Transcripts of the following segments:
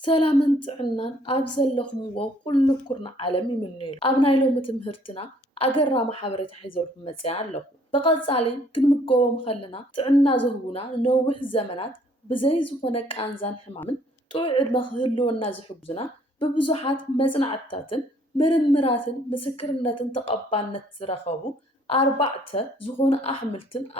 ሰላምን ጥዕናን ኣብ ዘለኹምዎ ኩሉ ኩርና ዓለም ይምነዩ ኣብ ናይ ሎሚ ትምህርትና ኣገራሚ ሓበሬታ ሒዘልኩም መፅአ ኣለኹ። ብቐፃሊ ክንምገቦም ከለና ጥዕና ዝህቡና ነዊሕ ዘመናት ብዘይ ዝኾነ ቃንዛን ሕማምን ጥዑይ ዕድመ ክህልወና ዝሕግዙና ብብዙሓት መፅናዕትታትን ምርምራትን ምስክርነትን ተቐባልነት ዝረኸቡ 4 ዝኾኑ ኣሕምልትን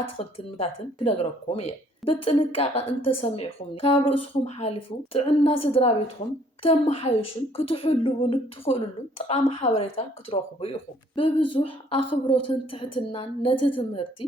ኣትክልትን ምግብታትን ክነግረኩም እየ። ብጥንቃቐ እንተሰሚዕኹም ካብ ርእስኩም ሓሊፉ ጥዕና ስድራ ቤትኩም ከተመሓይሹን ክትሕልውን እትኽእልሉ ጠቃሚ ሓበሬታ ክትረኽቡ ኢኹም። ብብዙሕ ኣኽብሮትን ትሕትናን ነቲ ትምህርቲ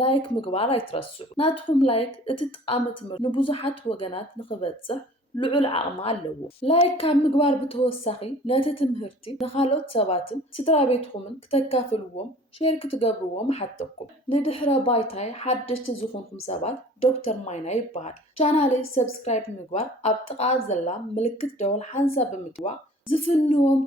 ላይክ ምግባር ኣይትረስዑ። ናትኩም ላይክ እቲ ጠቃሚ ትምህርቲ ንብዙሓት ወገናት ንክበፅሕ ልዑል ዓቕሚ ኣለዎ። ላይክ ካብ ምግባር ብተወሳኺ ነቲ ትምህርቲ ንኻልኦት ሰባትን ስድራ ቤትኩምን ክተካፍልዎም ሼር ክትገብርዎም ሓተኩም። ንድሕረ ባይታይ ሓደሽቲ ዝኾንኩም ሰባት ዶክተር ማይና ይበሃል። ቻናለይ ሰብስክራይብ ምግባር ኣብ ጥቓ ዘላ ምልክት ደወል ሓንሳብ ብምትዋዕ ዝፍንዎም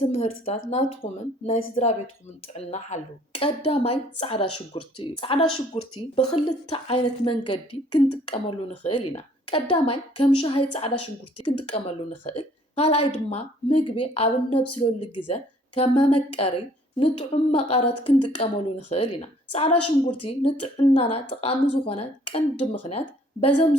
ትምህርትታት ናትኩምን ናይ ስድራ ቤትኩምን ጥዕና ሓልው። ቀዳማይ ጻዕዳ ሽጉርቲ እዩ። ጻዕዳ ሽጉርቲ ብክልተ ዓይነት መንገዲ ክንጥቀመሉ ንኽእል ኢና። ቀዳማይ ከም ሻሂ ጻዕዳ ሽጉርቲ ክንጥቀመሉ ንኽእል። ካልኣይ ድማ ምግቢ ኣብ ነብስለሉ ግዜ ከም መመቀሪ ንጥዑም መቐረት ክንጥቀመሉ ንኽእል ኢና። ጻዕዳ ሽጉርቲ ንጥዕናና ጠቃሚ ዝኾነ ቀንዲ ምኽንያት በዞም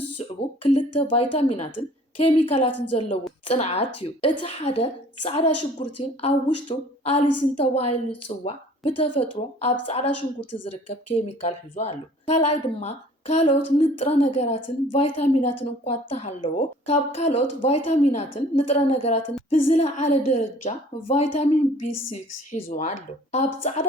ዝስዕቡ ክልተ ቫይታሚናትን ኬሚካላትን ዘለዎ ጽንዓት እዩ። እቲ ሓደ ጻዕዳ ሽጉርቲ ኣብ ውሽጡ ኣሊሲን ተባሂሉ ዝጽዋዕ ብተፈጥሮ ኣብ ጻዕዳ ሽጉርቲ ዝርከብ ኬሚካል ሒዙ ኣሎ። ካልኣይ ድማ ካልኦት ንጥረ ነገራትን ቫይታሚናትን እኳ እንተሃለዎ ካብ ካልኦት ቫይታሚናትን ንጥረ ነገራትን ብዝለዓለ ደረጃ ቫይታሚን B6 ሒዙ ኣሎ። ኣብ ጻዕዳ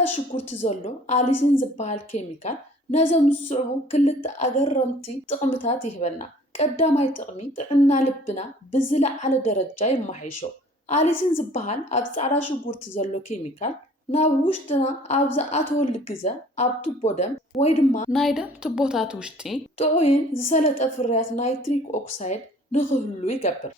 ሽጉርቲ ዘሎ ኣሊሲን ዝበሃል ኬሚካል ነዞም ዝስዕቡ ክልተ ኣገረምቲ ጥቕምታት ይህበና። ቀዳማይ ጥቕሚ ጥዕና ልብና ብዝለዓለ ደረጃ ይመሓይሾ። ኣሊሲን ዝበሃል ኣብ ጻዕዳ ሽጉርቲ ዘሎ ኬሚካል ናብ ውሽጥና ኣብ ዝኣተወሉ ግዜ ኣብ ቱቦ ደም ወይ ድማ ናይ ደም ቱቦታት ውሽጢ ጥዑይን ዝሰለጠ ፍርያት ናይትሪክ ኦክሳይድ ንክህሉ ይገብር።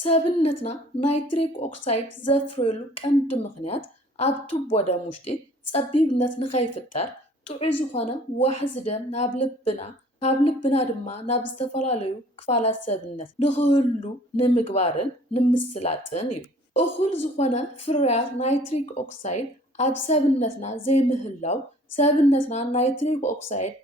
ሰብነትና ናይትሪክ ኦክሳይድ ዘፍርየሉ ቀንዲ ምኽንያት ኣብ ቱቦ ደም ውሽጢ ፀቢብነት ንኸይፍጠር ጥዑይ ዝኾነ ዋሕዚ ደም ናብ ልብና ካብ ልብና ድማ ናብ ዝተፈላለዩ ክፋላት ሰብነት ንክህሉ ንምግባርን ንምስላጥን እዩ። እኹል ዝኾነ ፍርያት ናይትሪክ ኦክሳይድ ኣብ ሰብነትና ዘይምህላው ሰብነትና ናይትሪክ ኦክሳይድ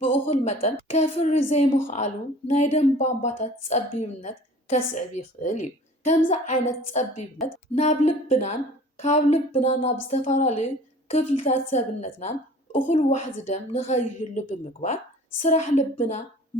ብእኹል መጠን ከፍሪ ዘይምኽኣሉ ናይ ደም ቧንቧታት ፀቢብነት ከስዕብ ይኽእል እዩ። ከምዚ ዓይነት ፀቢብነት ናብ ልብናን ካብ ልብና ናብ ዝተፈላለዩ ክፍልታት ሰብነትናን እኹል ዋሕዚ ደም ንኸይህሉ ብምግባር ስራሕ ልብና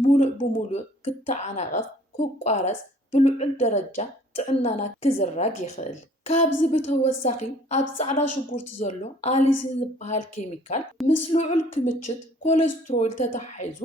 ሙሉእ ብሙሉእ ክተዓናቐፍ ክቋረፅ ብልዑል ደረጃ ጥዕናና ክዝረግ ይኽእል። ካብዚ ብተወሳኺ ኣብ ጻዕዳ ሽጉርቲ ዘሎ ኣሊሲን ዝበሃል ኬሚካል ምስ ልዑል ክምችት ኮሌስትሮል ተተሓሒዙ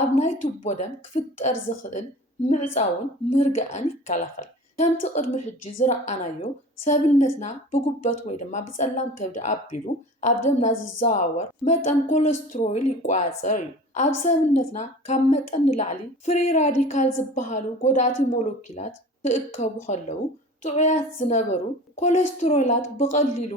ኣብ ናይ ቱቦ ደም ክፍጠር ዝኽእል ምዕፃውን ምርግኣን ይከላኸል። ከምቲ ቅድሚ ሕጂ ዝረኣናዮ ሰብነትና ብጉበት ወይ ድማ ብጸላም ከብዲ ኣቢሉ ኣብ ደምና ዝዘዋወር መጠን ኮሌስትሮል ይቋፀር እዩ። ኣብ ሰብነትና ካብ መጠን ንላዕሊ ፍሪ ራዲካል ዝበሃሉ ጎዳእቲ ሞለኪላት ክእከቡ ከለዉ ጥዑያት ዝነበሩ ኮሌስትሮላት ብቐሊሉ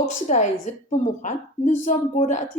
ኦክሲዳይዝድ ብምዃን ምዞም ጎዳእቲ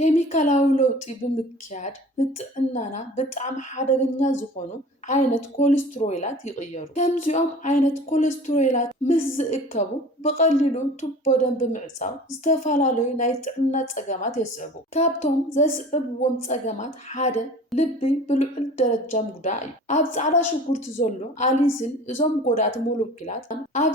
ኬሚካላዊ ለውጢ ብምክያድ ንጥዕናና ብጣዕሚ ሓደገኛ ዝኾኑ ዓይነት ኮሌስትሮላት ይቕየሩ። ከምዚኦም ዓይነት ኮሌስትሮላት ምስ ዝእከቡ ብቐሊሉ ቱቦ ደም ብምዕፃው ዝተፈላለዩ ናይ ጥዕና ፀገማት የስዕቡ። ካብቶም ዘስዕብዎም ፀገማት ሓደ ልቢ ብልዑል ደረጃ ምጉዳእ እዩ። ኣብ ጻዕዳ ሽጉርቲ ዘሎ ኣሊሲን እዞም ጎዳእቲ ሞለኪላት ኣብ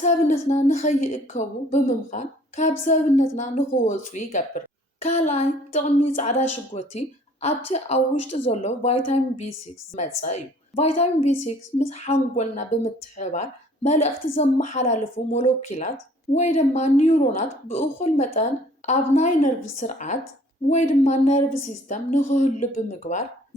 ሰብነትና ንኸይእከቡ ብምምኻን ካብ ሰብነትና ንኽወፁ ይገብር። ካልኣይ ጥቕሚ ጻዕዳ ሽጉርቲ ኣብቲ ኣብ ውሽጢ ዘሎ ቫይታሚን B6 ዝመፀ እዩ። ቫይታሚን B6 ምስ ሓንጎልና ብምትሕባር መልእኽቲ ዘመሓላልፉ ሞለኪላት ወይ ድማ ኒውሮናት ብእኹል መጠን ኣብ ናይ ነርቭ ስርዓት ወይ ድማ ነርቭ ሲስተም ንክህሉ ብምግባር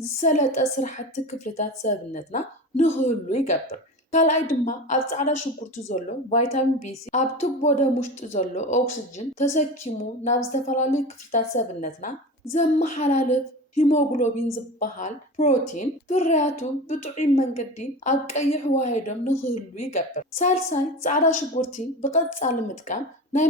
ዝሰለጠ ስራሕቲ ክፍልታት ሰብነትና ንክህሉ ይገብር። ካልኣይ ድማ ኣብ ጻዕዳ ሽጉርቲ ዘሎ ቫይታሚን B6 ኣብ ቱቦ ደም ውሽጢ ዘሎ ኦክሲጅን ተሰኪሙ ናብ ዝተፈላለዩ ክፍልታት ሰብነትና ዘመሓላልፍ ሂሞግሎቢን ዝበሃል ፕሮቲን ፍርያቱ ብጥዑይ መንገዲ ኣብ ቀይሕ ዋህዶም ንክህሉ ይገብር። ሳልሳይ ጻዕዳ ሽጉርቲ ብቐጻሊ ምጥቃም ናይ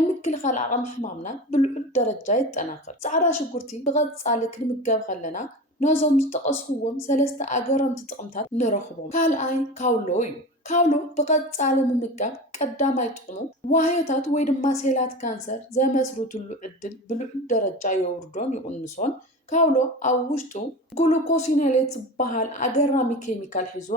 ምክልኻል ዓቕሚ ሕማምና ብልዑል ደረጃ ይጠናኸር። ጻዕዳ ሽጉርቲ ብቐጻሊ ክንምገብ ከለና ነዞም ዝጠቐስኽዎም 3 ኣገረምቲ ጥቕምታት ንረኽቦም። ካልኣይ ካውሎ እዩ። ካውሎ ብቐጻሊ ምምጋብ ቀዳማይ ጥቕሙ ዋህዮታት ወይ ድማ ሴላት ካንሰር ዘመስርትሉ ዕድል ብልዑል ደረጃ የውርዶን ይቕንሶን። ካውሎ ኣብ ውሽጡ ግሉኮሲኔሌት ዝበሃል ኣገራሚ ኬሚካል ሒዙ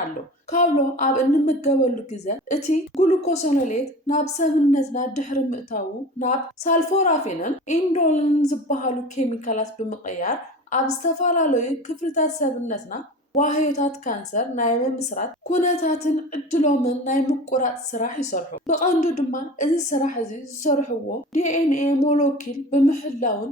ኣሎ። ካውሎ ኣብ እንምገበሉ ግዜ እቲ ግሉኮሲኔሌት ናብ ሰውነትና ድሕሪ ምእታዉ ናብ ሳልፎራፊንን ኢንዶሊን ዝበሃሉ ኬሚካላት ብምቕያር ኣብ ዝተፈላለዩ ክፍልታት ሰውነትና ዋህዮታት ካንሰር ናይ ምምስራት ኩነታትን ዕድሎምን ናይ ምቁራፅ ስራሕ ይሰርሑ። ብቐንዱ ድማ እዚ ስራሕ እዚ ዝሰርሕዎ ዲኤንኤ ሞለኪል ብምሕላውን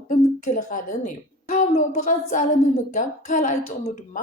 ብምክልኻልን እዩ። ካውሎ ብቐጻሊ ምምጋብ ካልኣይ ጥቕሙ ድማ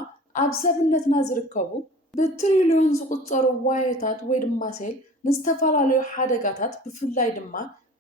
ኣብ ሰውነትና ዝርከቡ ብትሪልዮን ዝቁጸሩ ዋህዮታት ወይ ድማ ሴል ንዝተፈላለዩ ሓደጋታት ብፍላይ ድማ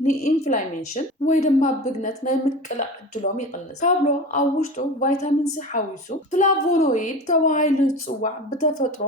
ንኢንፍላሜሽን ወይ ድማ ብግነት ናይ ምቅላዕ ዕድሎም ይቕንስ። ካውሎ ኣብ ውሽጡ ቫይታሚን ሲ ሓዊሱ ፍላቮኖይድ ተባሂሉ ዝፅዋዕ ብተፈጥሮ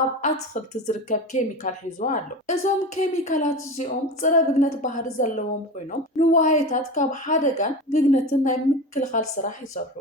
ኣብ ኣትክልቲ ዝርከብ ኬሚካል ሒዙ ኣሎ። እዞም ኬሚካላት እዚኦም ፀረ ብግነት ባህሪ ዘለዎም ኮይኖም ንዋህዮታት ካብ ሓደጋን ብግነትን ናይ ምክልኻል ስራሕ ይሰርሑ።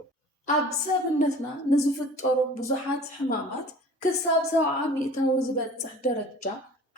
ኣብ ሰብነትና ንዝፍጠሩ ብዙሓት ሕማማት ክሳብ 70% ዝበፅሕ ደረጃ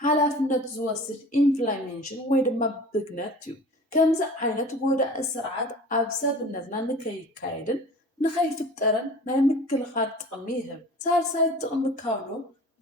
ሓላፍነት ዝወስድ ኢንፍላሜሽን ወይ ድማ ብግነት እዩ። ከምዚ ዓይነት ጎዳኢ ስርዓት ኣብ ሰብነትና ንከይካየድን ንኸይፍጠርን ናይ ምክልኻል ጥቕሚ ይህብ። ሳልሳይ ጥቕሚ ካውሎ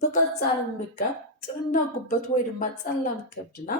ብቐጻሊ ምምጋብ ጥዕና ጉበት ወይ ድማ ጸላም ከብድና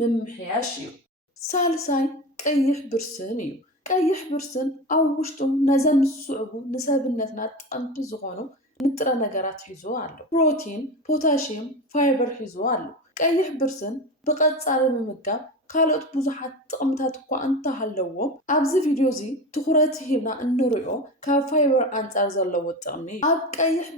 ምምሕያሽ እዩ። ሳልሳይ ቀይሕ ብርስን እዩ። ቀይሕ ብርስን ኣብ ውሽጡ ነዘን ዝስዕቡ ንሰብነትና ጠቐምቲ ዝኾኑ ንጥረ ነገራት ሒዙ ኣሎ። ፕሮቲን፣ ፖታሽየም፣ ፋይበር ሒዙ ኣሎ። ቀይሕ ብርስን ብቐጻሊ ምምጋብ ካልኦት ብዙሓት ጥቕምታት እኳ እንተሃለዎ ኣብዚ ቪድዮ እዚ ትኩረት ሂብና እንሪኦ ካብ ፋይበር ኣንጻር ዘለዎ ጥቕሚ እዩ። ኣብ ቀይሕ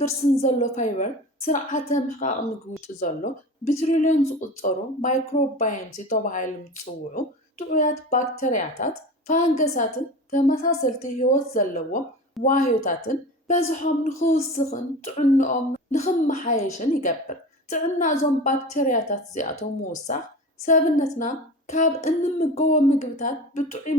ብርስን ዘሎ ፋይበር ስርዓተ ምሕቃቕ ምግቢ ውሽጢ ዘሎ ብትሪልዮን ዝቁጸሩ ማይክሮባዮምስ ተባሂሎም ዝፅውዑ ጥዑያት ባክተርያታት፣ ፋንገሳትን ተመሳሰልቲ ህይወት ዘለዎም ዋህዮታትን በዝሖም ንኽውስኽን ጥዕንኦም ንኽመሓየሽን ይገብር። ጥዕና እዞም ባክተርያታት እዚኣቶም ምውሳኽ ሰብነትና ካብ እንምገቦ ምግብታት ብጥዑይ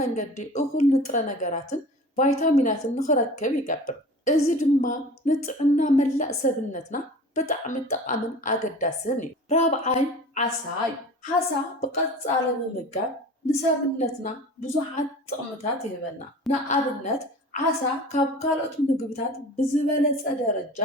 መንገዲ እኹል ንጥረ ነገራትን ቫይታሚናትን ንኽረክብ ይገብር። እዚ ድማ ንጥዕና መላእ ሰብነትና ብጣዕሚ ጠቃምን ኣገዳስን እዩ። ራብዓይ ዓሳ እዩ። ዓሳ ብቐጻሊ ምምጋብ ንሰብነትና ብዙሓት ጥቕምታት ይህበና። ንኣብነት ዓሳ ካብ ካልኦት ምግብታት ብዝበለፀ ደረጃ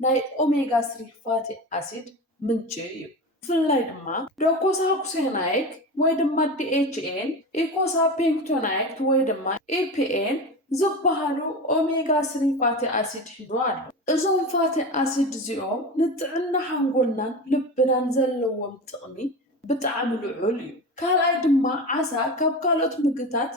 ናይ ኦሜጋ 3 ፋቲ ኣሲድ ምንጪ እዩ። ብፍላይ ድማ ዶኮሳኩሴናይክ ወይ ድማ ዲኤችኤን፣ ኢኮሳፔንክቶናይክ ወይ ድማ ኢፒኤን ዝበሃሉ ኦሜጋ 3 ፋቲ ኣሲድ ሒዙ ኣሎ። እዞም ፋቲ ኣሲድ እዚኦም ንጥዕና ሓንጎልናን ልብናን ዘለዎም ጥቕሚ ብጣዕሚ ልዑል እዩ። ካልኣይ ድማ ዓሳ ካብ ካልኦት ምግብታት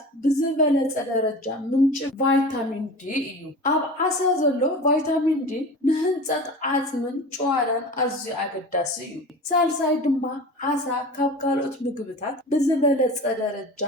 ብዝበለፀ ደረጃ ምንጪ ቫይታሚን ዲ እዩ። ኣብ ዓሳ ዘሎ ቫይታሚን ዲ ንህንፀት ዓጽምን ጭዋዳን ኣዝዩ ኣገዳሲ እዩ። ሳልሳይ ድማ ዓሳ ካብ ካልኦት ምግብታት ብዝበለፀ ደረጃ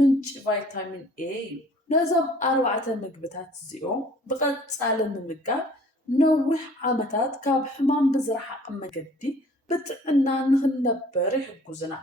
ምንጪ ቫይታሚን ኤ እዩ። ነዞም 4 ምግብታት እዚኦም ብቐጻሊ ምምጋብ ነዊሕ ዓመታት ካብ ሕማም ብዝረሓቕ መገዲ ብጥዕና ንኽንነብር ይሕግዙና።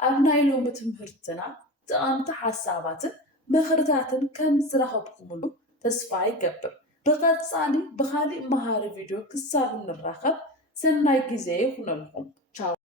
ኣብ ናይ ሎሚ ትምህርትና ጠቐምቲ ሓሳባትን ምኽርታትን ከም ዝረኸብኩምሉ ተስፋ ይገብር። ብቐጻሊ ብኻሊእ መሃሪ ቪድዮ ክሳብ እንራኸብ ሰናይ ግዜ ይኹነልኩም።